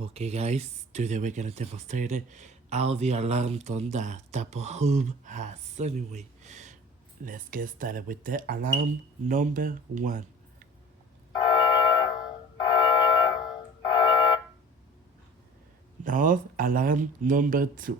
Okay guys, today we're gonna demonstrate how the alarms on the tapo hub has. Anyway, let's get started with the alarm number 1. Now alarm number 2.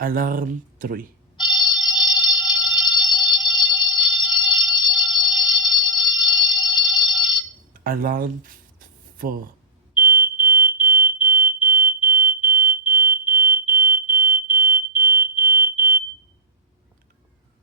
Alarm 3. Alarm 4.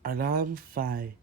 Alarm 5.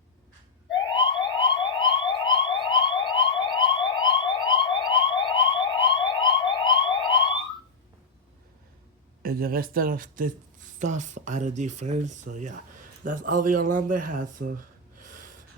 And the rest of the stuff are different, so yeah, that's all the alarm they have. So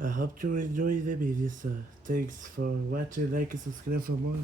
I hope you enjoy the video. So thanks for watching, like and subscribe for more.